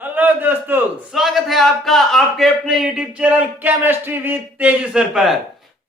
Hello दोस्तों, स्वागत है आपका आपके अपने YouTube channel chemistry with Teju sir पर।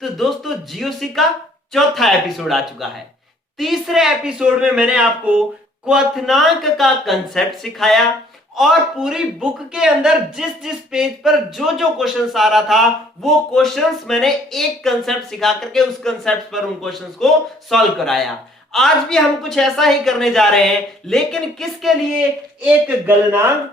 तो दोस्तों, जीओसी का चौथा एपिसोड आ चुका है। तीसरे एपिसोड में मैंने आपको क्वथनांक का कंसेप्ट सिखाया और पूरी बुक के अंदर जिस जिस पेज पर जो जो क्वेश्चंस आ रहा था वो क्वेश्चंस मैंने एक कंसेप्ट सिखा करके उस कंसेप्ट पर उन क्वेश्चंस को सॉल्व कराया। आज भी हम कुछ ऐसा ही करने जा रहे हैं, लेकिन किसके लिए? एक गलनांक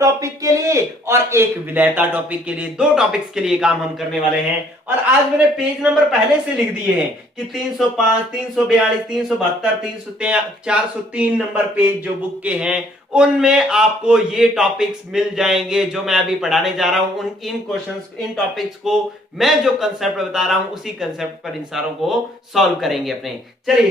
टॉपिक के लिए और एक विलेयता टॉपिक के लिए। दो टॉपिक्स के लिए काम हम करने वाले हैं। और आज मैंने पेज नंबर पहले से लिख दिए हैं कि 305, 342, 372, 403 नंबर पेज जो बुक के हैं उनमें आपको ये टॉपिक्स मिल जाएंगे जो मैं अभी पढ़ाने जा रहा हूं। इन क्वेश्चंस, इन टॉपिक्स को मैं जो कंसेप्ट बता रहा हूं उसी कंसेप्ट पर इन सारों को सॉल्व करेंगे अपने। चलिए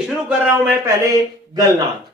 शुरू कर रहा हूं मैं। पहले गलनांक।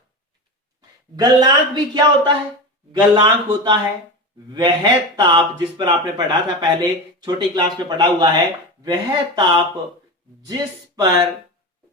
गलनांक भी क्या होता है? गलनांक होता है वह ताप जिस पर आपने पढ़ा था, पहले छोटी क्लास में पढ़ा हुआ है, वह ताप जिस पर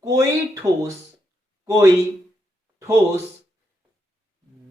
कोई ठोस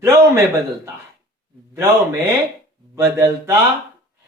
द्रव में बदलता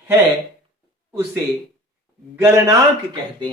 है उसे गलनांक कहते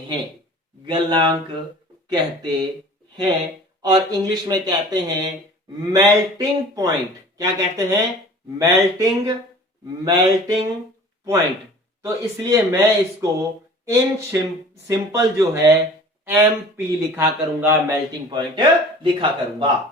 हैं। और इंग्लिश में कहते हैं मेल्टिंग पॉइंट। क्या कहते हैं? Melting point. तो इसलिए मैं इसको इन सिंपल जो है MP लिखा करूंगा, मेल्टिंग पॉइंट लिखा करूंगा।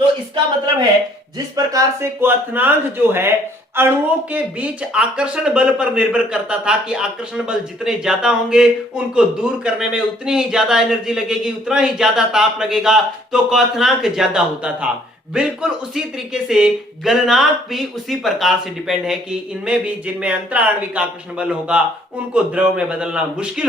तो इसका मतलब है जिस प्रकार से क्वथनांक जो है अणुओं के बीच आकर्षण बल पर निर्भर करता था कि आकर्षण बल जितने ज्यादा होंगे उनको दूर करने में उतनी ही ज्यादा एनर्जी लगेगी, उतना ही ज्यादा ताप लगेगा, तो क्वथनांक ज्यादा होता था। बिल्कुल उसी तरीके से गलनांक भी उसी प्रकार से डिपेंड है कि इनमें भी जिनमें अंतराण्विक आकर्षण बल होगा उनको द्रव में बदलना मुश्किल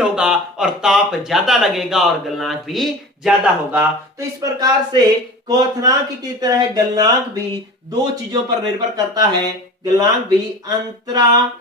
होगा और ताप ज्यादा लगेगा और गलनांक भी ज्यादा होगा। तो इस प्रकार से क्वथनांक की तरह गलनांक भी दो चीजों पर निर्भर करता है। गलनांक भी अंतराण्विक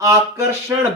आकर्षण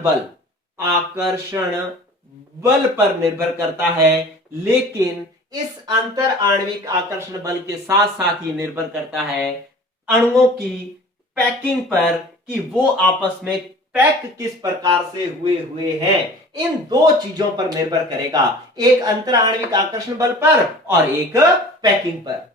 बल पर निर्भर करता है, लेकिन इस अंतर आणविक आकर्षण बल के साथ साथ ये निर्भर करता है अणुओं की पैकिंग पर कि वो आपस में पैक किस प्रकार से हुए हैं। इन दो चीजों पर निर्भर करेगा, एक अंतर आणविक आकर्षण बल पर और एक पैकिंग पर।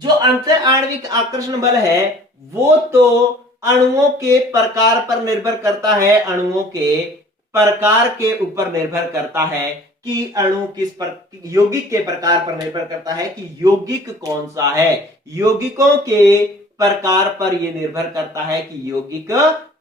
जो अंतर आणविक आकर्षण बल है वो तो अणुओं के प्रकार पर निर्भर करता है, अणुओं के प्रकार के ऊपर निर्भर करता है कि अणु किस पर, यौगिक के प्रकार पर निर्भर करता है कि यौगिक कौन सा है। यौगिकों के प्रकार पर यह निर्भर करता है कि यौगिक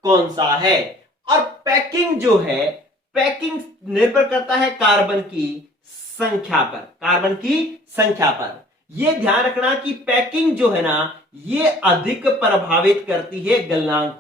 कौन सा है। और पैकिंग जो है, पैकिंग निर्भर करता है कार्बन की संख्या पर। यह ध्यान रखना कि पैकिंग जो है ना ये अधिक प्रभावित करती है गलनांक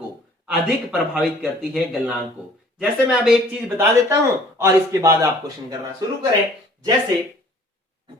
को। जैसे मैं अब एक चीज बता देता हूं और इसके बाद आप क्वेश्चन करना शुरू करें। जैसे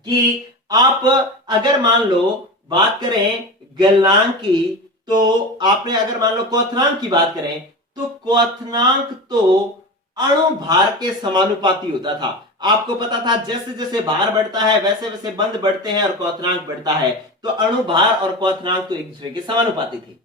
कि आप अगर मान लो बात करें गलनांक की, तो आपने अगर मान लो क्वथनांक की बात करें तो क्वथनांक तो अणु भार के समानुपाती होता था। आपको पता था जैसे जैसे भार बढ़ता है वैसे वैसे बंध बढ़ते हैं और क्वथनांक बढ़ता है, तो अणु भार और क्वथनांक तो एक दूसरे के समानुपाती थे।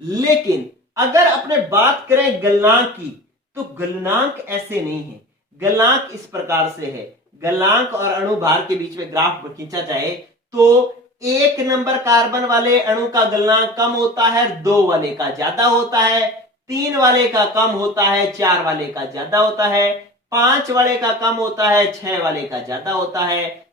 लेकिन अगर अपने बात करें गलनांक की तो गलनांक ऐसे नहीं है। गलनांक इस प्रकार से है, गलनांक और अणु भार के बीच में ग्राफ खींचा जाए तो 1 नंबर कार्बन वाले अणु का गलनांक कम होता है, 2 वाले का ज्यादा होता है, 3 वाले का कम होता है, 4 वाले का ज्यादा होता है, 5 वाले का कम होता है, 6 वाले का ज्यादा होता है,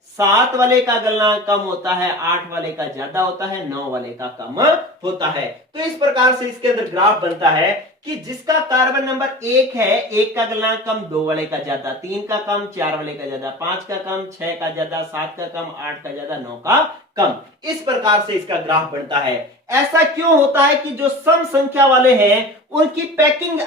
7 वाले का गलनांक कम होता है, 8 वाले का ज्यादा होता है, 9 वाले का कम होता है। तो इस प्रकार से इसके अंदर ग्राफ बनता है कि जिसका कार्बन नंबर 1 है, 1 का गलनांक कम, 2 वाले का ज्यादा, 3 का कम, 4 वाले का ज्यादा, 5 का कम, 6 का ज्यादा, 7 का कम, 8 का ज्यादा, 9 का कम। इस प्रकार से इसका ग्राफ बनता है। ऐसा क्यों होता है कि जो सम संख्या वाले हैं उनकी पैकिंग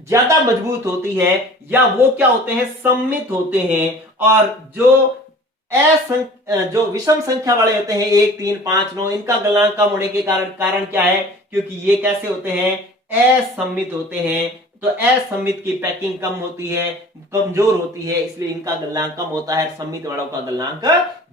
ज्यादा मजबूत होती है, या वो क्या होते हैं, सममित होते हैं, और जो विषम संख्या वाले होते हैं 1, 3, 5, 9, इनका गलनांक कम होने के कारण क्या है, क्योंकि ये कैसे होते हैं, असममित होते हैं। तो असममित की पैकिंग कम होती है, कमजोर होती है, इसलिए इनका गलनांक कम होता है, सममित वालों का गलनांक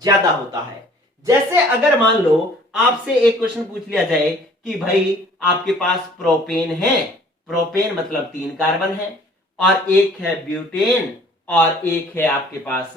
ज्यादा होता है। जैसे अगर मान लो आपसे एक क्वेश्चन पूछ लिया जाए कि भाई आपके पास प्रोपेन है, प्रोपेन मतलब 3 कार्बन है, और एक है ब्यूटेन और एक है आपके पास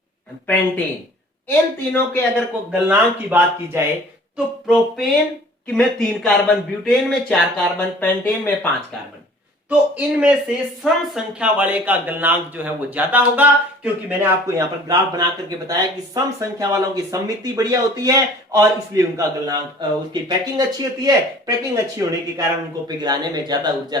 पेंटेन। इन तीनों के अगर गलनांक की बात की जाए तो प्रोपेन में 3 कार्बन, ब्यूटेन में 4 कार्बन, पेंटेन में 5 कार्बन, तो इनमें से सम संख्या वाले का गलनांक जो है वो ज्यादा होगा, क्योंकि मैंने आपको यहां पर ग्राफ बना करके बताया कि सम संख्या वालों की सममिति बढ़िया होती है और इसलिए उनका गलनांक, उसकी पैकिंग अच्छी होती है। पैकिंग अच्छी होने के कारण उनको पिघलाने में ज्यादा ऊर्जा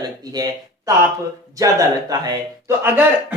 लगती है, ताप ज्यादा लगता है। तो अगर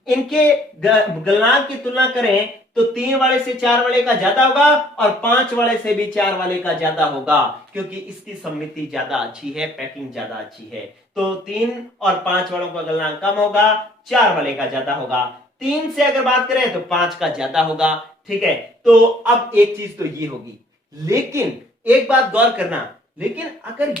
इनके गलनांक की तुलना करें तो 3 वाले से 4 वाले का ज्यादा होगा और 5 वाले से भी 4 वाले का ज्यादा होगा, क्योंकि इसकी सममिति ज्यादा अच्छी है, पैकिंग ज्यादा अच्छी है। तो 3 और 5 वालों का गलनांक कम होगा, 4 वाले का ज्यादा होगा। 3 से अगर बात करें तो 5 का ज्यादा होगा। ठीक है, तो अब एक चीज तो ये होगी, लेकिन एक बात गौर करना, लेकिन अगर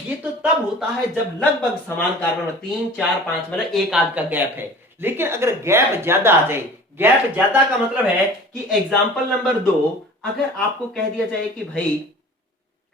ये तो तब होता है जब लगभग समान कार्बन, 3 4 5 मतलब एक आध का गैप है। लेकिन अगर गैप ज्यादा आ जाए, गैप ज्यादा का मतलब है कि एग्जाम्पल नंबर 2, अगर आपको कह दिया जाए कि भाई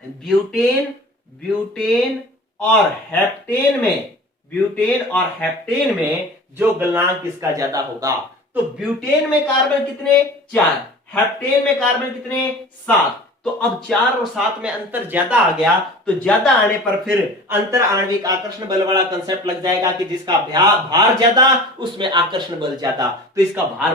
ब्यूटेन ब्यूटेन और हेप्टेन में, ब्यूटेन और हेप्टेन में जो गलनांक किसका ज्यादा होगा, तो ब्यूटेन में कार्बन कितने 4, हेप्टेन में कार्बन कितने 7, तो अब 4 और 7 में अंतर ज्यादा आ गया, तो ज्यादा आने पर फिर अंतर आणविक आकर्षण बल वाला कंसेप्ट लग जाएगा कि जिसका भार ज्यादा उसमें आकर्षण बल ज्यादा, तो इसका भार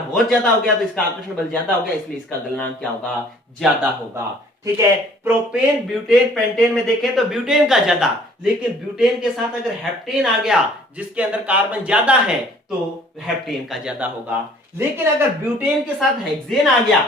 बहुत ज्यादा हो गया तो इसका आकर्षण बल ज्यादा हो गया, इसलिए इसका गलनांक क्या होगा, ज्यादा होगा। ठीक है, प्रोपेन ब्यूटेन पेंटेन में देखें तो ब्यूटेन का ज्यादा, लेकिन ब्यूटेन के साथ अगर हेप्टेन आ गया जिसके अंदर कार्बन ज्यादा है तो हेप्टेन का ज्यादा होगा। लेकिन अगर ब्यूटेन के साथ हेक्सेन आ गया,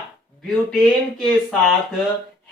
ब्यूटेन के साथ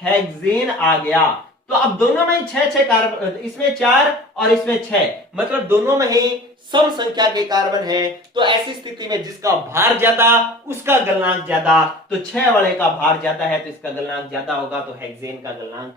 हेक्सेन आ गया, तो अब दोनों में ही 6 कार्बन, इसमें 4 और इसमें 6, मतलब दोनों में ही सम संख्या के कार्बन है। तो ऐसी स्थिति में जिसका भार ज्यादा उसका गलनांक ज्यादा, तो 6 वाले का भार ज्यादा है तो इसका गलनांक ज्यादा होगा, तो हेक्सेन का गलनांक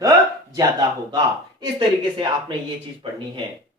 ज्यादा होगा। इस तरीके से आपने ये चीज पढ़नी है।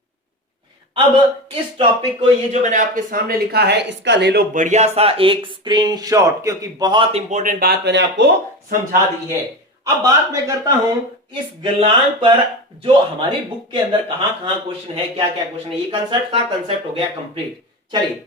अब इस टॉपिक को, ये जो मैंने आपके सामने लिखा है, इसका ले लो बढ़िया सा एक स्क्रीनशॉट, क्योंकि बहुत इंपॉर्टेंट बात मैंने आपको समझा दी है। अब बात मैं करता हूं इस गलनांक पर जो हमारी बुक के अंदर कहां कहां क्वेश्चन है, क्या क्या क्वेश्चन है। ये कंसेप्ट था, कंसेप्ट हो गया कंप्लीट। चलिए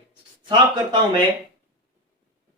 साफ करता हूं मैं,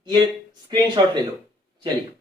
ये स्क्रीनशॉट ले लो। चलिए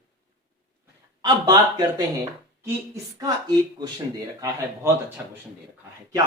अब बात करते हैं कि इसका एक क्वेश्चन दे रखा है, बहुत अच्छा क्वेश्चन दे रखा है। क्या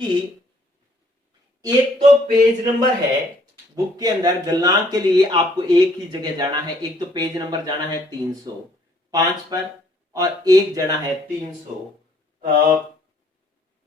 कि एक तो पेज नंबर है बुक के अंदर, गलनांक के लिए आपको एक ही जगह जाना है। एक तो पेज नंबर जाना है 305 पर और एक जाना है 300,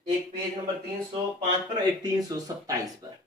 एक पेज नंबर 305 पर और एक 327 पर।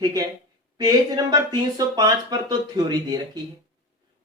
ठीक है, पेज नंबर 305 पर तो थ्योरी दे रखी है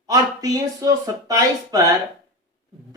और 327 पर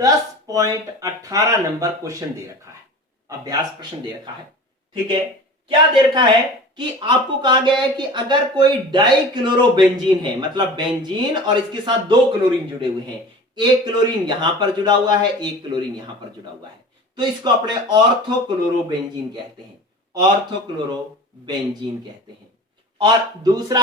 10.18 नंबर क्वेश्चन दे रखा है, अभ्यास प्रश्न दे रखा है। ठीक है, क्या दे रखा है कि आपको कहा गया है कि अगर कोई डाइक्लोरोबेंजीन है, मतलब बेंजीन और इसके साथ 2 क्लोरीन जुड़े हुए हैं, एक क्लोरीन यहां पर जुड़ा हुआ है, एक क्लोरीन यहां पर जुड़ा हुआ है, तो इसको अपने ऑर्थोक्लोरोबेंजीन कहते हैं, ऑर्थोक्लोरोबेंजीन कहते हैं। और दूसरा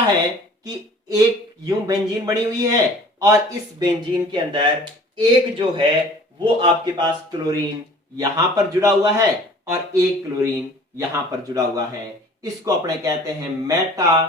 है कि एक यूं बेंजीन बनी हुई है और इस बेंजीन के अंदर एक जो है वो आपके पास क्लोरीन यहां पर जुड़ा हुआ है और एक क्लोरीन यहां पर जुड़ा हुआ है। इसको अपने कहते हैं मेटा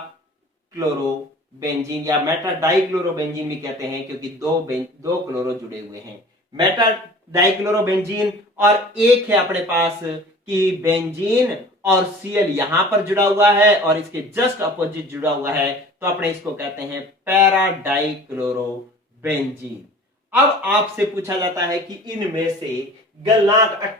क्लोरोबेंजीन या मेटा डाइक्लोरोबेंजीन भी कहते हैं, क्योंकि दो क्लोरो जुड़े हुए हैं, मेटा डाइक्लोरोबेंजीन। और एक है अपने पास कि बेंजीन और सीएल यहां पर जुड़ा हुआ है और इसके जस्ट अपोजिट जुड़ा हुआ है, तो अपने इसको कहते हैं पैरा डाइक्लोरोबेंजीन। अब आपसे पूछा जाता है कि इनमें से गलनांक,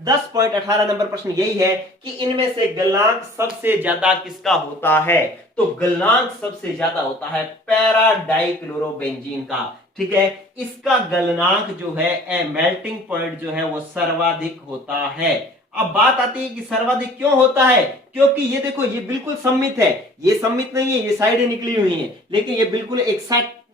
10.18 नंबर प्रश्न यही है कि इनमें से गलनांक सबसे ज्यादा किसका होता है, तो गलनांक सबसे ज्यादा होता है पैरा डाइक्लोरोबेंजीन का। ठीक है, इसका गलनांक जो है, मेल्टिंग पॉइंट जो है वो सर्वाधिक होता है। अब बात आती है कि सर्वाधिक क्यों होता है, क्योंकि ये देखो ये बिल्कुल सम्मित है, ये सम्मित नहीं है, ये साइडें निकली हुई हैं, लेकिन ये बिल्कुल एक्सैक्ट,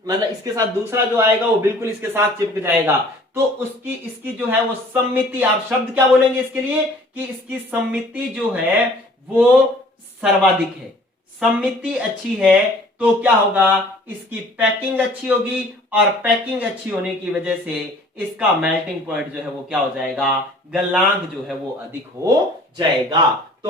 मतलब इसके साथ दूसरा जो आएगा वो बिल्कुल इसके साथ चिपक जाएगा, तो उसकी इसकी जो है वो सम्मिति, आप शब्द क्या बोलेंगे इसके लिए कि इसकी सम्मिति जो है वो सर्वाधिक है। सम्मिति अच्छी है तो क्या होगा, इसकी पैकिंग अच्छी होगी और पैकिंग अच्छी होने की वजह से इसका मेल्टिंग पॉइंट जो है वो क्या हो जाएगा, गलनांक जो है वो अधिक हो जाएगा। तो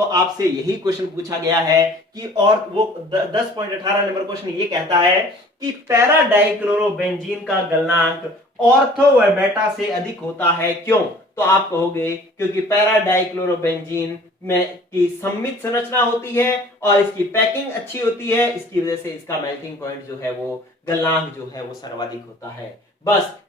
आपसे यही क्वेश्चन पूछा गया है कि, और वो 10.18 नंबर क्वेश्चन ये कहता है कि पैरा डाइक्लोरोबेंजीन का गलनांक ऑर्थो व बेटा से अधिक होता है, क्यों? तो आप कहोगे क्योंकि पैरा डाइक्लोरोबेंजीन में की सममित संरचना होती है और इसकी पैकिंग अच्छी होती है, इसकी वजह से इसका मेल्टिंग पॉइंट जो है वो गलनांक जो है वो सर्वाधिक होता है। बस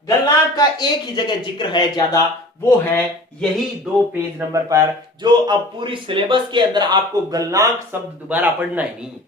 गलनांक का एक ही जगह जिक्र है ज्यादा, वो है यही 2 पेज नंबर पर, जो अब पूरी सिलेबस के अंदर आपको गलनांक शब्द दोबारा पढ़ना ही नहीं,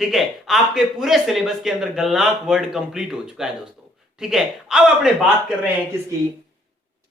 ठीक है? आपके पूरे सिलेबस के अंदर गलनांक वर्ड कंप्लीट हो चुका है दोस्तों, ठीक है? अब अपने बात कर रहे हैं किसकी,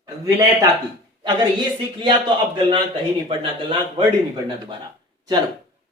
विलयता की। अगर ये सीख लिया तो अब गलनांक कहीं नहीं पढ़ना, गलनांक वर्ड ही नहीं पढ़ना दोबारा। चलो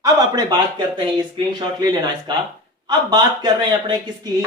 अब अपने बात करते हैं, ये स्क्रीनशॉट ले लेना इसका। अब बात कर रहे हैं अपने किसकी,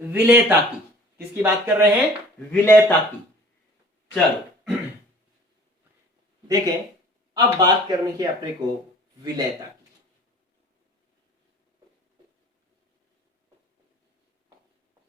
विलयता की। किसकी बात कर रहे हैं, विलयता की। चलो देखें, अब बात करनी है अपने को विलयता की।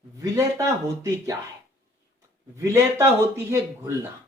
विलयता होती क्या है? विलयता होती है घुलना।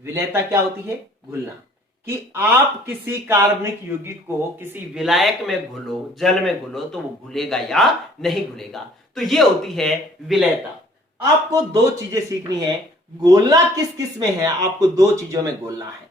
विलयता क्या होती है, घुलना। कि आप किसी कार्बनिक यौगिक को किसी विलायक में घुलो, जल में घुलो, तो वो घुलेगा या नहीं घुलेगा, तो ये होती है विलयता। आपको 2 चीजें सीखनी है। घोलना किस किस में है, आपको 2 चीजों में घोलना है।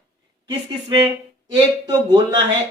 किस किस में? एक तो घोलना है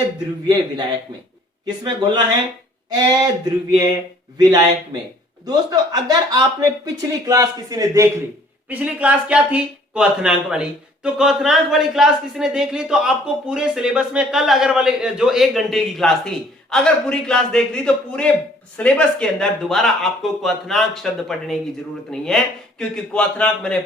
अध्रुवीय विलायक में। किस में घोलना है? अध्रुवीय विलायक में। दोस्तों अगर आपने पिछली क्लास किसी ने देख ली, पिछली क्लास क्या थी, क्वथनांक वाली, तो क्वथनांक वाली क्लास किसी ने देख ली तो आपको पूरे सिलेबस में कल अगर वाले जो 1 घंटे की क्लास थी, अगर पूरी क्लास देख ली तो पूरे सिलेबस के अंदर दोबारा आपको क्वथनांक शब्द पढ़ने की जरूरत नहीं है, क्योंकि क्वथनांक मैंने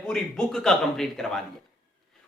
पूरी बुक का कंप्लीट करवा दिया।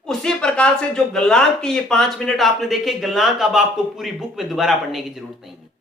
उसी प्रकार से जो गलनांक के ये 5 मिनट आपने देखे, गलनांक अब आपको पूरी बुक में दोबारा पढ़ने की जरूरत नहीं है।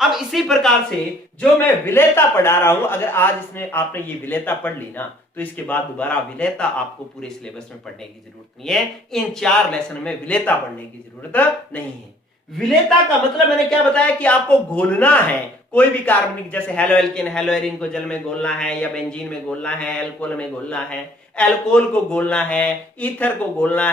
अब इसी प्रकार से जो मैं विलयता पढ़ा रहा हूं, अगर आज इसमें आपने ये विलयता पढ़ ली ना, तो इसके बाद दोबारा विलयता आपको पूरे सिलेबस में पढ़ने की जरूरत नहीं है। इन 4 लेसन में विलयता पढ़ने की जरूरत नहीं है। विलयता का मतलब मैंने क्या बताया कि आपको घोलना है कोई भी कार्बनिक, जैसे हेलो एल्केन, हेलो एरिन को जल में घोलना है, या बेंजीन में घोलना है, एल्कोहल में घोलना है, एल्कोहल को घोलना है, ईथर को घोलना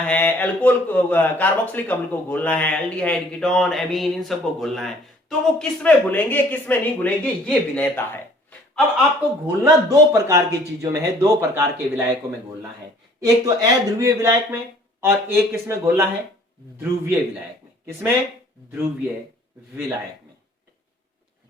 है, एल्कोहल को, कार्बोक्सिलिक अम्ल को घोलना है, एल्डिहाइड, कीटोन, एमीन, इन सबको घोलना है। तो वो किस में घुलेंगे, किस में नहीं घुलेंगे, ये विलयता है। अब आपको घोलना 2 प्रकार की चीजों में है, 2 प्रकार के विलायकों में घोलना है। एक तो अध्रुवीय विलायक में, और एक किसमें घोलना है, ध्रुवीय विलायक में। किसमें? ध्रुवीय विलायक में।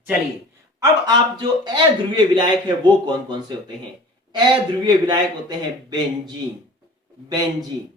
चलिए अब आप जो अध्रुवीय विलायक है वो कौन कौन से होते हैं? अध्रुवीय विलायक होते हैं बेंजीन,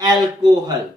एल्कोहल,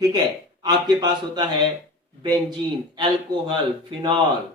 ठीक है? आपके पास होता है बेंजीन, एल्कोहल, फिनॉल,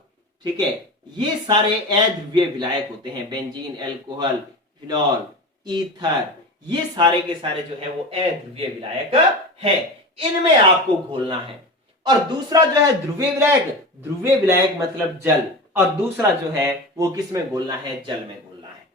ठीक है? ये सारे अध्रुवीय विलायक होते हैं। बेंजीन, एल्कोहल, फिनॉल, ईथर, ये सारे के सारे जो है वो अध्रुवीय विलायक है। इनमें आपको घोलना है। और दूसरा जो है ध्रुवीय विलायक, ध्रुवीय विलायक मतलब जल, और दूसरा जो है वो किस में घोलना है, जल में घोलना है।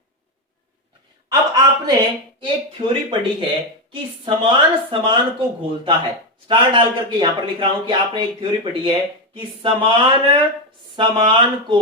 अब आपने एक थ्योरी पढ़ी है कि समान समान को घोलता है। स्टार डाल करके यहां पर लिख रहा हूं कि आपने एक थ्योरी पढ़ी है कि समान समान को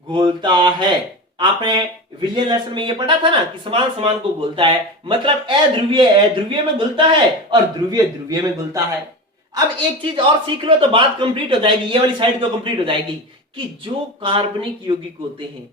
घोलता है। आपने विलियन लेसन में ये पढ़ा था ना कि समान समान को घोलता है, मतलब अध्रुवीय अध्रुवीय में घुलता है और ध्रुवीय ध्रुवीय में घुलता है। अब एक चीज और सीख लो तो बात कंप्लीट हो जाएगी, ये वाली साइड तो कंप्लीट हो जाएगी कि जो कार्बनिक यौगिक होते हैं,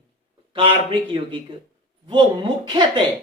कार्बनिक यौगिक वो मुख्यतः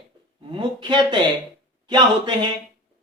क्या होते हैं,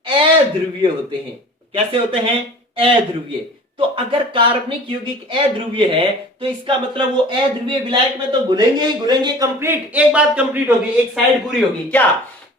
अध्रुवीय होते हैं। कैसे होते हैं, अध्रुवीय। तो अगर कार्बनिक यौगिक अध्रुवीय है तो इसका मतलब वो अध्रुवीय विलायक में तो घुलेंगे ही घुलेंगे। कंप्लीट, एक बात कंप्लीट होगी, एक साइड पूरी होगी। क्या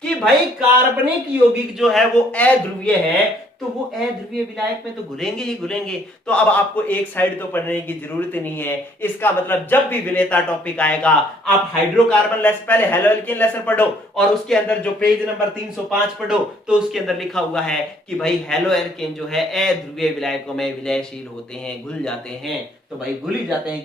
कि भाई कार्बनिक यौगिक जो है वो अध्रुवीय है तो वो अध्रुवीय विलायक में तो घुलेंगे ही घुलेंगे। तो अब आपको एक साइड तो पढ़ने की जरूरत नहीं है। इसका मतलब जब भी विलेयता टॉपिक आएगा आप हाइड्रोकार्बन लेसन, पहले हेलो एल्केन लेसन पढ़ो और उसके अंदर जो पेज नंबर 305 पढ़ो तो उसके अंदर लिखा हुआ है कि भाई हेलो एल्केन जो है अध्रुवीय विलायकों में विलयशील होते हैं, घुल जाते हैं। तो भाई घुल ही जाते हैं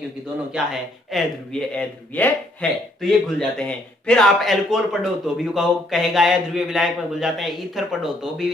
क्योंकि दोनों क्या है, अध्रुवीय अध्रुवीय है, तो ये घुल जाते हैं। फिर आप एल्कोहल पढ़ो तो भी कहेगा अध्रुवीय विलायक में घुल जाते हैं, ईथर पढ़ो तो भी,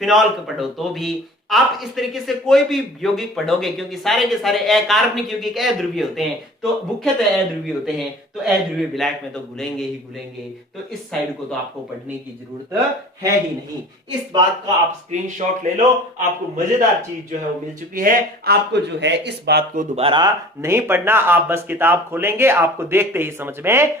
फिनॉल पढ़ो तो भी, आप इस तरीके से कोई भी यौगिक पढ़ोगे, क्योंकि सारे के सारे अकार्बनिक यौगिक अध्रुवीय होते हैं, तो मुख्यतः अध्रुवीय होते हैं, तो अध्रुवीय विलायक में तो घुलेंगे ही घुलेंगे, तो इस साइड को तो आपको पढ़ने की जरूरत है ही नहीं। इस बात का आप स्क्रीनशॉट ले लो, आपको मजेदार चीज जो है वो मिल चुकी है। आपको जो है इस बात को दोबारा नहीं पढ़ना, आप बस किताब खोलेंगे, आपको देखते ही समझ में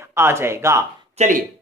आ जाएगा। चलिए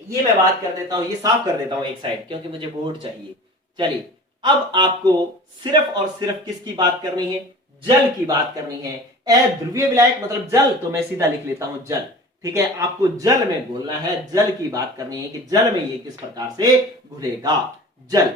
ये मैं बात कर देता हूं, ये साफ कर देता हूं एक साइड, क्योंकि मुझे बोर्ड चाहिए। चलिए अब आपको सिर्फ और सिर्फ किसकी बात करनी है? जल की बात करनी है। अध्रुवीय विलायक मतलब जल, तो मैं सीधा लिख लेता हूं जल। ठीक है, आपको जल में बोलना है, जल की बात करनी है कि जल में ये किस प्रकार से घुलेगा। जल,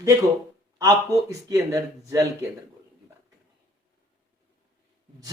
देखो आपको इसके अंदर जल के अंदर घुलने की बात करनी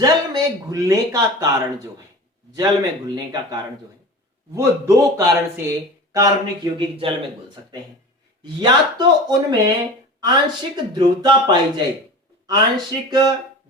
है। जल में घुलने का कारण जो है, जल में घुलने का कारण जो है वो दो कारण से कार्बनिक यौगिक जल में घुल सकते हैं। या तो उनमें आंशिक ध्रुवता पाई जाए, आंशिक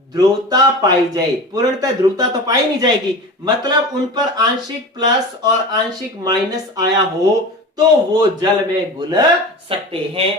ध्रुवता पाई जाए, पूर्णतः ध्रुवता तो पाई नहीं जाएगी, मतलब उन पर आंशिक प्लस और आंशिक माइनस आया हो तो वो जल में घुल सकते हैं।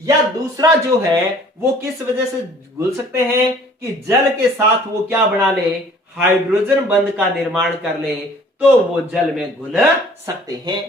या दूसरा जो है वो किस वजह से घुल सकते हैं कि जल के साथ वो क्या बना ले, हाइड्रोजन बंध का निर्माण कर ले, तो वो जल में घुल सकते हैं।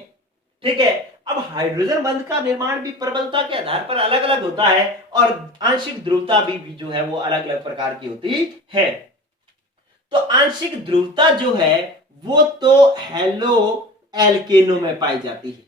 ठीक है, अब हाइड्रोजन बंध का निर्माण भी प्रबलता के आधार पर अलग अलग होता है और आंशिक ध्रुवता भी जो है वो अलग अलग प्रकार की होती है। तो आंशिक ध्रुवता जो है वो तो हेलो एल्केनो में पाई जाती है,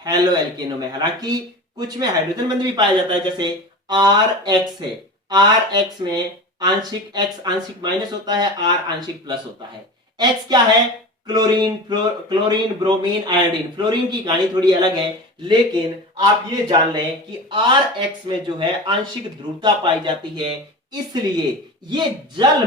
हेलो एल्केनो में। हालांकि कुछ में हाइड्रोजन बंध भी पाया जाता है, जैसे RX है, RX में आंशिक X आंशिक माइनस होता है, R आंशिक प्लस होता है। X क्या है? Chlorine, chlorine, bromine, iodine. Fluorine की कहानी थोड़ी अलग है, लेकिन आप ये जान लें कि RX में जो है आंशिक ध्रुवता पाई जाती है, इसलिए ये जल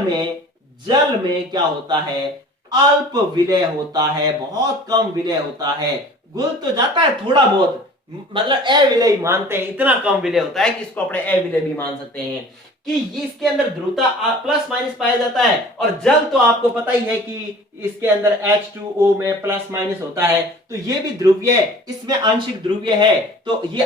में क्या होता है, अल्प विलय होता है, बहुत कम विलय होता है। घुल तो जाता है थोड़ा बहुत, मतलब अविलय मानते हैं, इतना कम विलय होता है कि इसको अपने अविलय भी मान सकते हैं कि इसके अंदर ध्रुवता प्लस माइनस पाया जाता है। और जल तो आपको पता ही है कि इसके अंदर H2O में प्लस माइनस होता है, तो ये भी ध्रुवीय है, इसमें आंशिक ध्रुवीय है, तो ये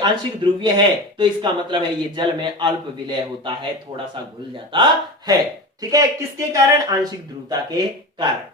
आंशिक ध्रुवीय है, तो इसका मतलब है ये जल में अल्प विलय होता है, थोड़ा सा घुल जाता है। ठीक है, किसके कारण? आंशिक ध्रुवता के कारण।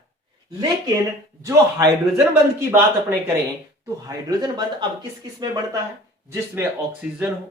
लेकिन जो हाइड्रोजन बंध की बात अपने करें, तो हाइड्रोजन बंध अब किस किस में बढ़ता है? जिसमें ऑक्सीजन हो,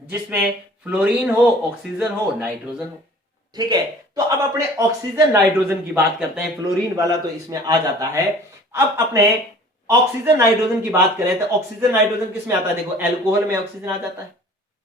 जिसमें फ्लोरीन हो, ऑक्सीजन हो, नाइट्रोजन हो। ठीक है, तो अब अपने ऑक्सीजन नाइट्रोजन की बात करते हैं, फ्लोरीन वाला तो इसमें आ जाता है। अब अपने ऑक्सीजन नाइट्रोजन की बात करें तो ऑक्सीजन नाइट्रोजन किस में आता है? देखो अल्कोहल में ऑक्सीजन आ जाता है,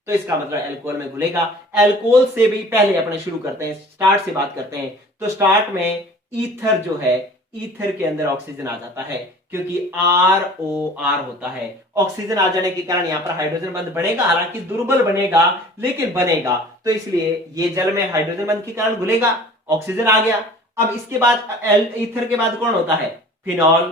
तो इसका मतलब अल्कोहल में घुलेगा। अल्कोहल से भी पहले अपने शुरू करते हैं, स्टार्ट से बात करते हैं, तो स्टार्ट में ईथर जो है, ईथर के अंदर ऑक्सीजन आ जाता है, क्योंकि ROR होता है। ऑक्सीजन आ जाने के कारण यहां पर हाइड्रोजन बंध बढ़ेगा, हालांकि दुर्बल बनेगा लेकिन बनेगा, तो इसलिए ये जल में हाइड्रोजन बंध के कारण घुलेगा, ऑक्सीजन आ गया। अब इसके बाद ईथर के बाद कौन होता है? फिनॉल।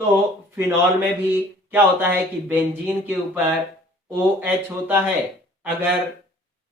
तो फिनॉल में भी क्या होता है कि बेंजीन के ऊपर OH होता है, अगर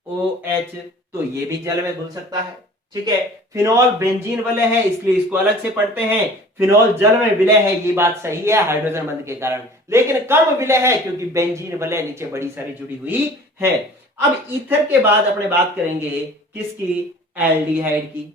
OH तो ये भी जल में घुल सकता है। ठीक है, फिनॉल बेंजीन विलय है, इसलिए इसको अलग से पढ़ते हैं। फिनॉल जल में विलय है, ये बात सही है हाइड्रोजन बंध के कारण, लेकिन कम विलय है क्योंकि बेंजीन विलय नीचे बड़ी सारी जुड़ी हुई है। अब ईथर के बाद अपने बात करेंगे किसकी? एल्डिहाइड की।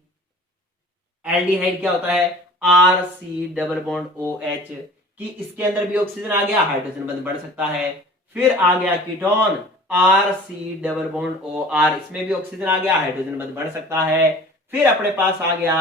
एल्डिहाइड क्या होता है? RC डबल बॉन्ड OH कि इसके अंदर भी ऑक्सीजन आ गया, हाइड्रोजन बंध बढ़ सकता है। फिर आ गया ketone, RC double bond OR, इसमें भी ऑक्सीजन आ गया, हाइड्रोजन बंध बढ़ सकता है। फिर अपने पास आ गया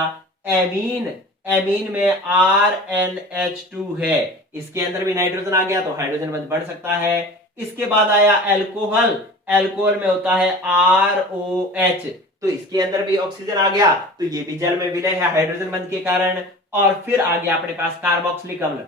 एमीन, एमीन में RNH2 है, इसके अंदर भी नाइट्रोजन आ गया, तो हाइड्रोजन बंध बढ़ सकता है। इसके बाद आया अल्कोहल, अल्कोहल में होता है ROH, तो इसके अंदर भी ऑक्सीजन आ गया, तो ये भी जल में विलय है हाइड्रोजन बंध के कारण। और फिर आ गया अपने पास कार्बोक्सिलिक अम्ल,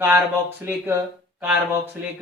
कार्बोक्सिलिक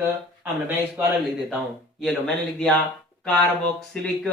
अम्ल, मैं इसको अलग लिख देता हूं, ये लो मैंने लिख दिया कार्बोक्सिलिक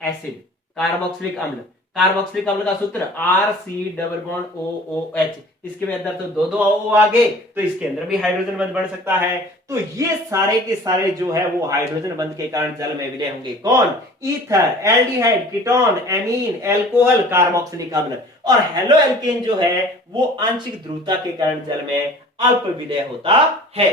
एसिड, कार्बोक्सिलिक अम्ल। कार्बोक्सिलिक अम्ल का सूत्र RC डबल बॉन्ड OOH, इसके अंदर तो दो O आ गए, तो इसके अंदर भी हाइड्रोजन बंध बढ़ सकता है। तो ये सारे के सारे जो है वो हाइड्रोजन बंध के कारण जल में विलय होंगे। कौन? Ether, aldehyde, ketone, amine, alcohol, carboxylic अम्ल। और हेलो एल्केन जो है वो आंशिक ध्रुवता के कारण जल में अल्प विलय होता है।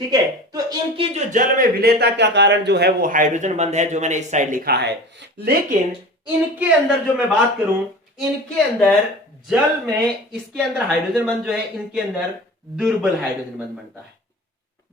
ठीक है। तो इनकी जो जल में विलेयता का कारण जो है वो हाइड्रोजन बंध है, जो मैंने इस साइड लिखा है। लेकिन इनके अंदर जो मैं बात करूं, इनके अंदर जल में इसके अंदर हाइड्रोजन बंध जो है, इनके अंदर दुर्बल हाइड्रोजन बंध बनता है,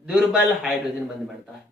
दुर्बल हाइड्रोजन बंध बनता है।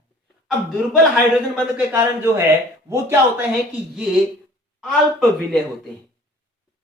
अब दुर्बल हाइड्रोजन बंध के कारण जो है वो क्या होता है कि ये अल्प विलेय होते हैं,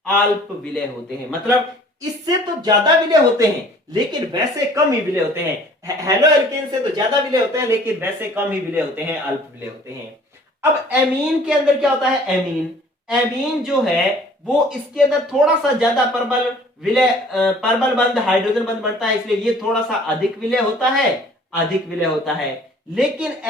अल्प विलेय होते हैं, मतलब इससे तो ज्यादा विलेय होते हैं लेकिन वैसे कम ही विलेय होते हैं। हेलो एल्केन से तो ज्यादा विलेय होते हैं लेकिन वैसे कम ही विलेय होते हैं, अल्प विलेय होते हैं। अब एमीन के अंदर क्या होता है, एमीन, एमीन जो है वो इसके अंदर थोड़ा सा ज्यादा प्रबल विलेय, प्रबल बंध हाइड्रोजन बंध बनता है, इसलिए ये थोड़ा सा अधिक विलेय होता है, अधिक विलेय होता है। लेकिन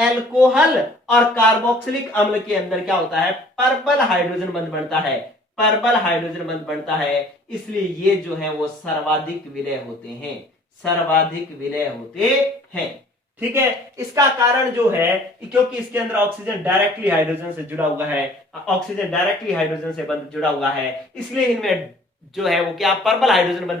एल्कोहल और कार्बोक्सिलिक अम्ल के अंदर क्या होता है, प्रबल हाइड्रोजन बंध बनता है, प्रबल हाइड्रोजन बंध बनता है, इसलिए ये जो है वो सर्वाधिक विलेय होते हैं, सर्वाधिक विलेय होते हैं। ठीक है, इसका कारण जो है क्योंकि इसके अंदर ऑक्सीजन डायरेक्टली हाइड्रोजन से जुड़ा हुआ है, ऑक्सीजन डायरेक्टली हाइड्रोजन से जुड़ा हुआ है, इसलिए इनमें जो है वो क्या प्रबल हाइड्रोजन बंध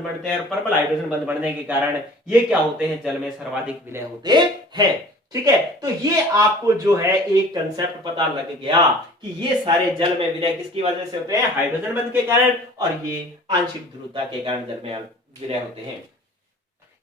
बनते हैं, और प्रबल हाइड्रोजन बंध बनने के कारण ये क्या होते हैं, जल में सर्वाधिक विलेय होते हैं। ठीक है, तो ये आपको जो है एक कंसेप्ट पता लग गया कि ये सारे जल में विलेय किसकी वजह से होते हैं, हाइड्रोजन बंध के कारण, और ये आंशिक ध्रुवता के कारण जल में विलेय होते हैं।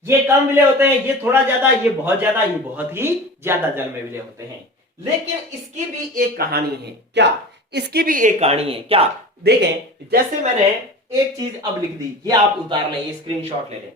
ये कम विलेय होते हैं, ये थोड़ा ज्यादा, ये बहुत ज्यादा, ये बहुत ही ज्यादा जल में विलेय होते हैं। लेकिन इसकी भी एक कहानी है, क्या, इसकी भी एक कहानी है, क्या, देखें, जैसे मैंने एक चीज अब लिख दी, ये आप उतार लें, ये स्क्रीनशॉट ले लें।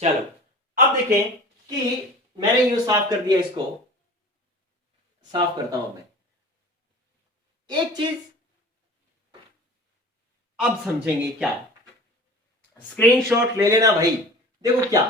चलो अब देखें कि मैंने यूं साफ कर दिया, इसको साफ करता हूं मैं। एक चीज अब समझेंगे, क्या, स्क्रीनशॉट ले लेना भाई। देखो क्या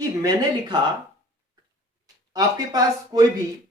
कि मैंने लिखा, आपके पास कोई भी,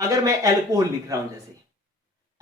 अगर मैं एल्कोहल लिख रहा हूं, जैसे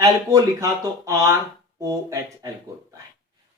एल्कोहल लिखा तो ROH एल्कोहल होता है।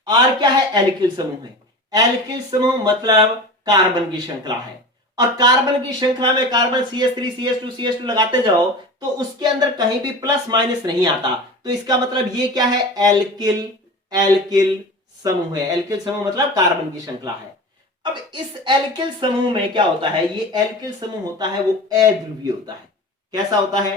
आर क्या है, एल्किल समूह है, एल्किल समूह मतलब कार्बन की श्रृंखला है, और कार्बन की श्रृंखला में कार्बन CH3 CH2 CH2 लगाते जाओ तो उसके अंदर कहीं भी प्लस माइनस नहीं आता, तो इसका मतलब ये क्या है, एल्किल, एल्किल समूह है। एल्किल समूह मतलब कार्बन की श्रृंखला है। अब इस एल्किल समूह में क्या होता है, ये एल्किल समूह होता है वो अध्रुवीय होता है। कैसा होता है,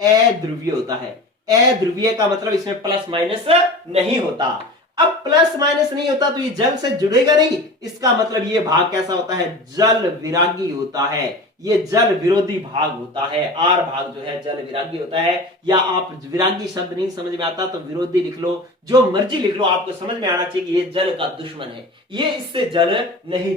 अध्रुवीय होता है। अध्रुवीय का मतलब इसमें प्लस माइनस नहीं होता। अब प्लस माइनस नहीं होता तो ये जल से जुड़ेगा नहीं, इसका मतलब ये भाग कैसा होता है, जल विरागी होता है, ये जल विरोधी भाग होता है। आर भाग जो है जल विरागी होता है, या आप विरागी शब्द नहीं समझ में आता तो विरोधी लिख लो, जो मर्जी लिख लो, आपको समझ में आना चाहिए कि ये जल का दुश्मन है, ये इससे जल नहीं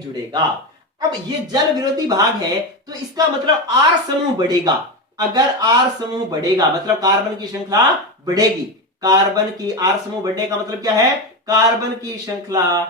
जुड़ेगा। अब ये जल विरोधी भाग है तो इसका मतलब आर समूह बढ़ेगा। अगर आर समूह बढ़ेगा मतलब कार्बन की श्रृंखला बढ़ेगी, कार्बन की आर समूह बढ़ने का मतलब क्या है, कार्बन की श्रृंखला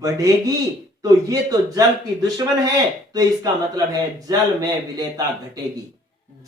बढ़ेगी, तो ये तो जल की दुश्मन है, तो इसका मतलब है जल में विलेयता घटेगी,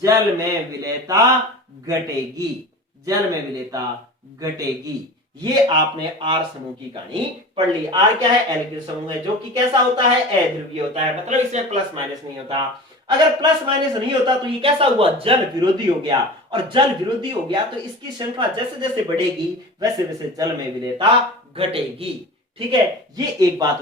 जल में विलेयता घटेगी, जल में विलेयता घटेगी। ये आपने आर समूह की कहानी पढ़ ली। आर क्या है, एल्किल समूह है, जो कि कैसा होता है, अध्रुवीय होता है, मतलब इसमें प्लस माइनस नहीं होता। अगर प्लस माइनस नहीं होता तो ये कैसा हुआ, जल विरोधी हो गया, और जल विरोधी हो गया तो इसकी श्रृंखला जैसे जैसे बढ़ेगी वैसे वैसे जल में विलेयता घटेगी। ठीक है, ये एक बात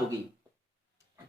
होगी।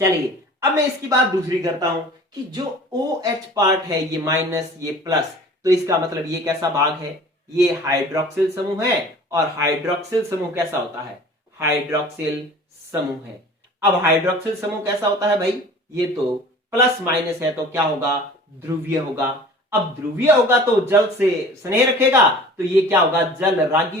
चलिए अब मैं इसकी बात दूसरी करता हूं कि जो OH पार्ट है, ये माइनस ये प्लस, तो इसका मतलब ये कैसा भाग है, ये हाइड्रोक्सिल समूह है, और हाइड्रोक्सिल समूह कैसा होता है, हाइड्रोक्सिल समूह है। अब हाइड्रोक्सिल समूह कैसा होता है भाई, ये तो प्लस माइनस है, तो क्या होगा, ध्रुवीय होगा। अब ध्रुवीय होगा तो जल से स्नेह रखेगा, तो ये क्या होगा, जल रागी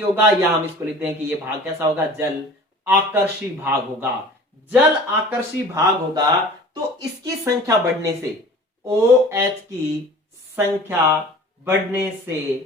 होगा, या हम इसको लिखते हैं कि ये भाग कैसा होगा, जल आकर्षी भाग होगा। जल आकर्षी भाग होगा तो इसकी संख्या बढ़ने से, OH की संख्या बढ़ने से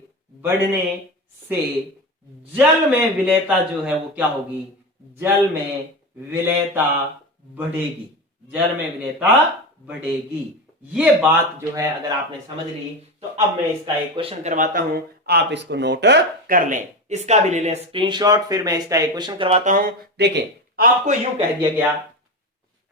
जल में विलेयता जो है वो क्या होगी, जल में विलेयता बढ़ेगी, जल में विलेयता बढ़ेगी। ये बात जो है अगर आपने समझ ली तो अब मैं इसका एक क्वेश्चन करवाता हूं, आप इसको नोट कर लें, इसका भी ले लें स्क्रीनशॉट, फिर मैं इसका एक क्वेश्चन करवाता हूं। देखें, आपको यूं कह दिया गया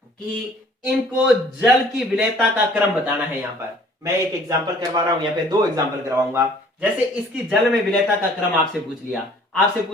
कि इनको जल की विलेयता का क्रम बताना है। यहां पर मैं एक एग्जांपल करवा रहा हूं, यहां पे 2 एग्जांपल करवाऊंगा। जैसे इसकी जल में विलेयता का क्रम आपसे पूछ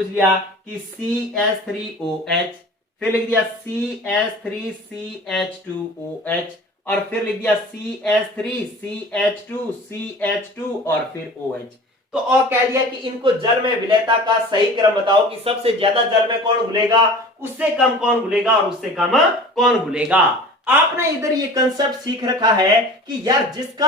लिया कि CH3OH, फिर लिख दिया CH3CH2OH, और फिर लिख दिया CH3 CH2 CH2 और फिर OH। तो और कह दिया कि इनको जल में विलेयता का सही क्रम बताओ कि सबसे ज्यादा जल में कौन घुलेगा, उससे कम कौन घुलेगा और उससे कम कौन घुलेगा। आपने इधर ये कंसेप्ट सीख रखा है कि यार जिसका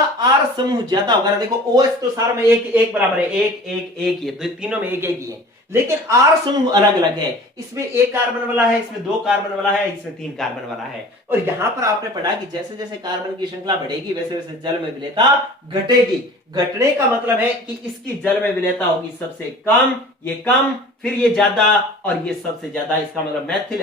आर समूह ज्यादा होगा ना, देखो OH तो सार में एक एक बराबर है, एक एक एक ही है, तीनों में एक एक ही है, लेकिन आर समूह अलग अलग है। इसमें एक कार्बन वाला है, इसमें दो कार्बन वाला है, इसमें तीन कार्बन वाला है। और यहां पर आपने पढ़ा कि जैसे जैसे कार्बन की श्रृंखला बढ़ेगी वैसे वैसे जल में विलेयता घटेगी। घटने का मतलब है कि इसकी जल में विलेयता होगी सबसे कम, ये कम, फिर ये ज्यादा और ये सबसे ज्यादा। इसका मतलब मैथिल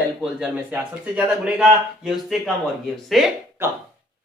अल्कोहल जल में से सबसे ज्यादा घुलेगा, ये उससे कम और ये उससे कम।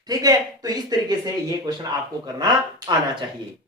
ठीक है, तो इस तरीके से ये क्वेश्चन आपको करना आना चाहिए।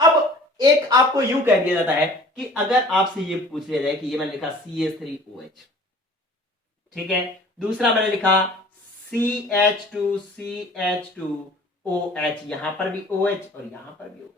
अब एक आपको यूं कह दिया जाता है कि अगर आपसे ये पूछ लिया जाए कि ये मैंने लिखा CH3OH, ठीक है, दूसरा मैंने लिखा CH2CH2OH, यहां पर भी OH और यहां पर भी OH।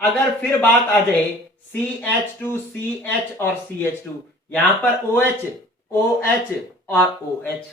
अगर फिर बात आ जाए CH2CH और CH2, यहां पर OH OH और OH,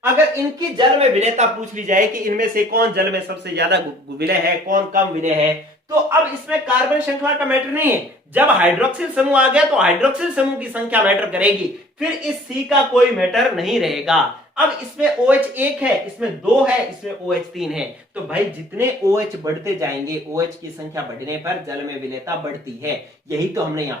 अगर इनकी जल में विलेयता पूछ ली जाए कि इनमें से कौन जल में सबसे ज्यादा विलय है, कौन कम विलय है, तो अब इसमें कार्बन श्रृंखला का मैटर नहीं है। जब हाइड्रोक्सिल समूह आ गया तो हाइड्रोक्सिल समूह की संख्या मैटर करेगी, फिर इस C का कोई मैटर नहीं रहेगा। अब इसमें OH एक है, इसमें दो है, इसमें OH तीन है, तो भाई जितने OH बढ़ते जाएंगे OH की संख्या बढ़ने पर जल में विलेयता बढ़ती है। यही तो हमने यहाँ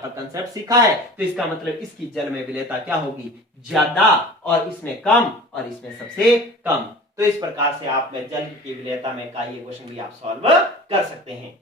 पर कंसेप्ट सीखा है। तो इसका मतलब इसकी जल में विलेयता क्या होगी, ज्यादा, और इसमें कम और इसमें सबसे कम। तो इस प्रकार से आप जल की विलेयता में का ये क्वेश्चन भी आप सॉल्व कर सकते हैं।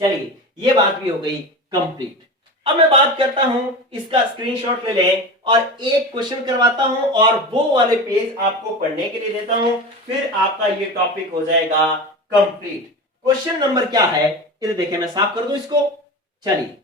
चलिए, ये बात भी हो गई कंप्लीट। अब मैं बात करता हूं, इसका स्क्रीनशॉट ले लें और एक क्वेश्चन करवाता हूं और वो वाले पेज आपको पढ़ने के लिए देता हूं, फिर आपका ये टॉपिक हो जाएगा कंप्लीट। क्वेश्चन नंबर क्या है, इधर देखिए, मैं साफ कर दूं इसको। चलिए,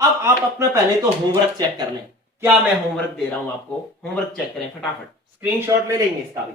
अब आप अपना पहले तो होमवर्क चेक कर लें। क्या मैं होमवर्क दे रहा हूं आपको, होमवर्क चेक करें फटाफट, स्क्रीनशॉट ले लेंगे इसका भी।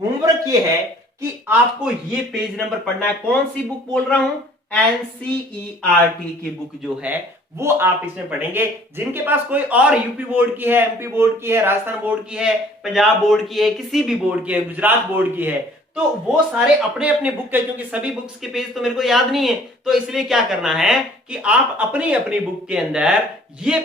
होमवर्क ये है कि आपको ये पेज नंबर पढ़ना है। कौन सी बुक बोल रहा हूं, NCERT की बुक जो है वो आप इसमें पढ़ेंगे। जिनके पास कोई और यूपी बोर्ड की है, MP बोर्ड की है, राजस्थान बोर्ड की है, पंजाब बोर्ड की है, किसी भी बोर्ड की है, गुजरात बोर्ड की है, तो वो सारे अपने अपने बुक है, क्योंकि सभी बुक्स के पेज तो मेरे को याद नहीं है, तो इसलिए क्या करना है कि आप अपनी अपनी बुक के अंदर ये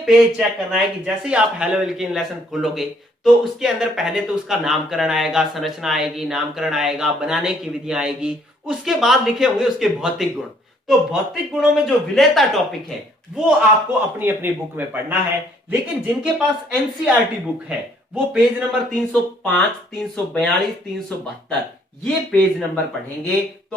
पेज चेक करना है कि जैसे ही आप हेलो एल्केन लेसन खोलोगे तो उसके अंदर पहले तो उसका नामकरण आएगा, संरचना आएगी, नामकरण आएगा, बनाने की विधियां आएगी, उसके बाद लिखे होंगे उसके भौतिक गुण। तो भौतिक गुणों में जो विलेयता टॉपिक है वो आपको अपनी अपनी बुक में पढ़ना है। लेकिन जिनके पास NCERT बुक है वो पेज नंबर 305, 342, 372 ये पेज नंबर पढ़ेंगे तो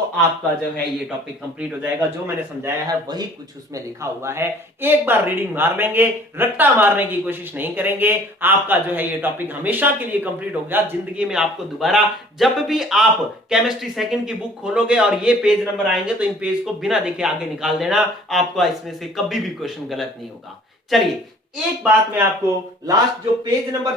आपका जो है ये टॉपिक कंप्लीट हो जाएगा। जो मैंने समझाया है वही कुछ उसमें लिखा हुआ है। एक बार रीडिंग मार लेंगे, रट्टा मारने की कोशिश नहीं करेंगे, आपका जो है ये टॉपिक हमेशा के लिए कंप्लीट हो गया। जिंदगी में आपको दोबारा जब भी आप केमिस्ट्री सेकंड की बुक खोलोगे और ये पेज नंबर आएंगे तो इन पेज को बिना देखे आगे निकाल देना, आपको इसमें से कभी भी क्वेश्चन गलत नहीं होगा। चलिए, एक बात मैं आपको लास्ट जो पेज नंबर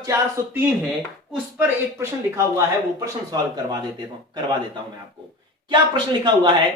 403 है उस पर एक प्रश्न लिखा हुआ है, वो प्रश्न सॉल्व करवा देता हूं मैं आपको। क्या प्रश्न लिखा हुआ है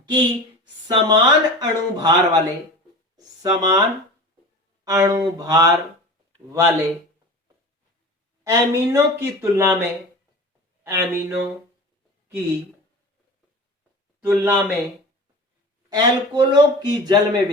कि समान अणुभार वाले एमिनो की तुलना में एल्कोहलों की जल में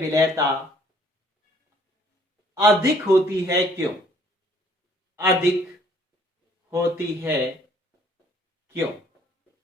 विलेयता अधिक होती है, क्यों?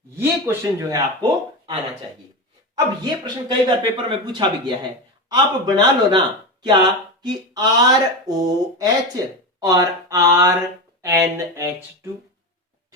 ये क्वेश्चन जो है आपको आना चाहिए। अब ये प्रश्न कई बार पेपर में पूछा भी गया है। आप बना लो ना क्या कि ROH और RNH2,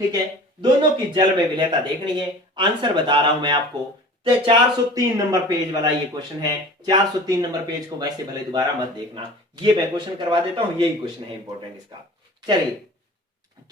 ठीक है, दोनों की जल में विलेयता देखनी है। आंसर बता रहा हूं मैं आपको, तो 403 नंबर पेज वाला ये क्वेश्चन है। 403 नंबर पेज को वैसे भले दोबारा मत देखना, ये मैं क्वेश्चन करवा देता हूं, यही क्वेश्चन है इंपॉर्टेंट इसका। चलिए,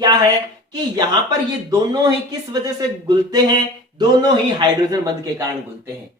क्या है कि यहां पर ये दोनों ही किस वजह से घुलते हैं, दोनों ही हाइड्रोजन बंध के कारण घुलते हैं,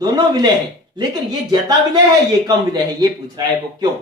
दोनों विलय हैं, लेकिन ये ज्यादा विलय है, ये कम विलय है, ये पूछ रहा है वो क्यों।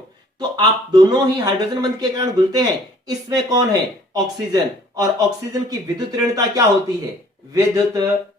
तो आप दोनों ही हाइड्रोजन बंध के कारण घुलते हैं। इसमें कौन है, ऑक्सीजन, और ऑक्सीजन की विद्युत ऋणता क्या होती है, विद्युत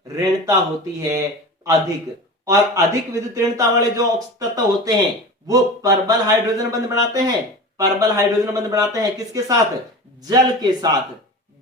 ऋणता होती है अधिक, और अधिक विद्युत ऋणता वाले जो तत्व होते हैं वो परबल हाइड्रोजन बंध बनाते हैं। परबल हाइड्रोजन बंध बनाते हैं किसके साथ? जल के साथ।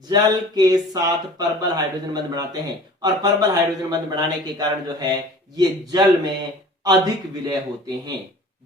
जल के साथ परबल हाइड्रोजन बंध बनाते हैं और परबल हाइड्रोजन बंध बनाने के कारण जो है ये जल में अधिक विलय होते हैं।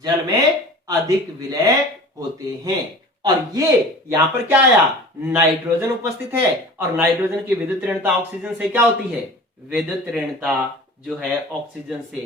जल में अधिक विलय होते हैं। और ये यहां पर क्या आया? नाइट्रोजन उपस्थित है और नाइट्रोजन की विद्युत ऋणता ऑक्सीजन से क्या होती है? विद्युत ऋणता जो है ऑक्सीजन से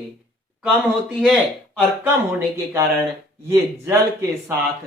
कम होती है और कम होने के कारण ये जल के साथ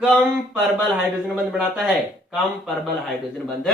कम परबल हाइड्रोजन बंध बनाता है। कम परबल हाइड्रोजन बंध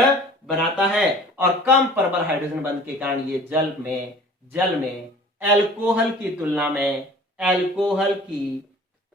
बनाता है और कम परबल हाइड्रोजन बंध के कारण ये जल में अल्कोहल की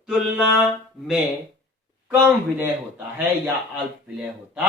तुलना में कम विलय होता है या अल्प विलय होता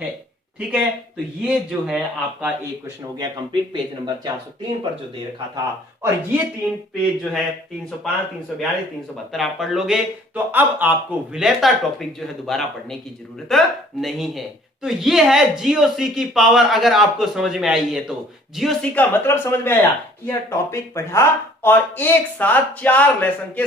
है। ठीक है, तो ये जो है आपका एक क्वेश्चन हो गया कंप्लीट पेज नंबर 403 पर जो दे रखा था। और ये 3 पेज जो है 305, 342, 372 आप पढ़ लोगे तो अब आपको विलयता टॉपिक जो है दोबारा पढ़ने की जरूरत नहीं है। तो ये है जीओसी की पावर। अगर आपको समझ में आई है तो जीओसी का मतलब समझ में आया कि यह टॉपिक पढ़ा और एक साथ 4 लेसन के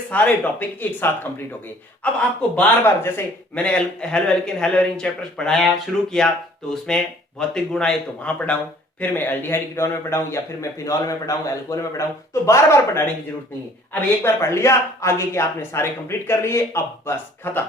सारे टॉपिक एक साथ कंप्लीट हो गए। अब आपको बार बार, जैसे मैंने halo alkane hello arene chapters पढ़ाया शुरू किया तो उसमें भौतिक गुण आए तो वहां पढ़ाऊं, फिर मैं एल्डिहाइड कीटोन में पढ़ाऊं या फिर मैं फिनॉल में पढ़ाऊं, अल्कोहल में पढ़ाऊं, तो बार बार पढ़ाने की जरूरत नहीं है। अब एक बार पढ़ लिया, आगे के आपने सारे कंप्लीट कर लिए, अब बस खत्म।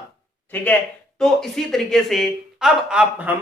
ठीक है, तो इसी तरीके से अब हम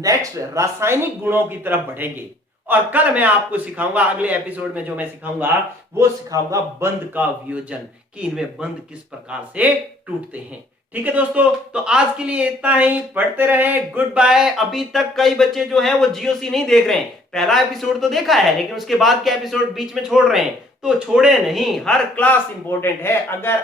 नेक्स्ट रासायनिक गुणों की तरफ बढ़ेंगे और कल मैं आपको सिखाऊंगा, अगले एपिसोड में जो मैं सिखाऊंगा वो सिखाऊंगा बंध का वियोजन, कि इनमें बंध किस प्रकार से टूटते हैं। ठीक है दोस्तों, तो आज के लिए इतना ही। पढ़ते रहे, गुड बाय। अभी तक कई बच्चे जो हैं वो जीओसी नहीं देख रहे हैं। पहला एपिसोड तो देखा है लेकिन उसके बाद के एपिसोड बीच में छोड़ रहे हैं, तो छोड़े नहीं, हर क्लास इंपॉर्टेंट है। अगर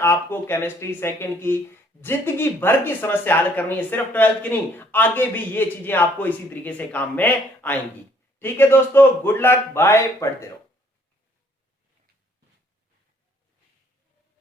आपको केमिस्ट्री सेकंड की जिंदगी भर की समस्या हल करनी है, सिर्फ 12th की नहीं, आगे भी ये चीजें आपको इसी तरीके से काम में आएंगी। ठीक है दोस्तों, गुड लक, बाय, पढ़ते रहो।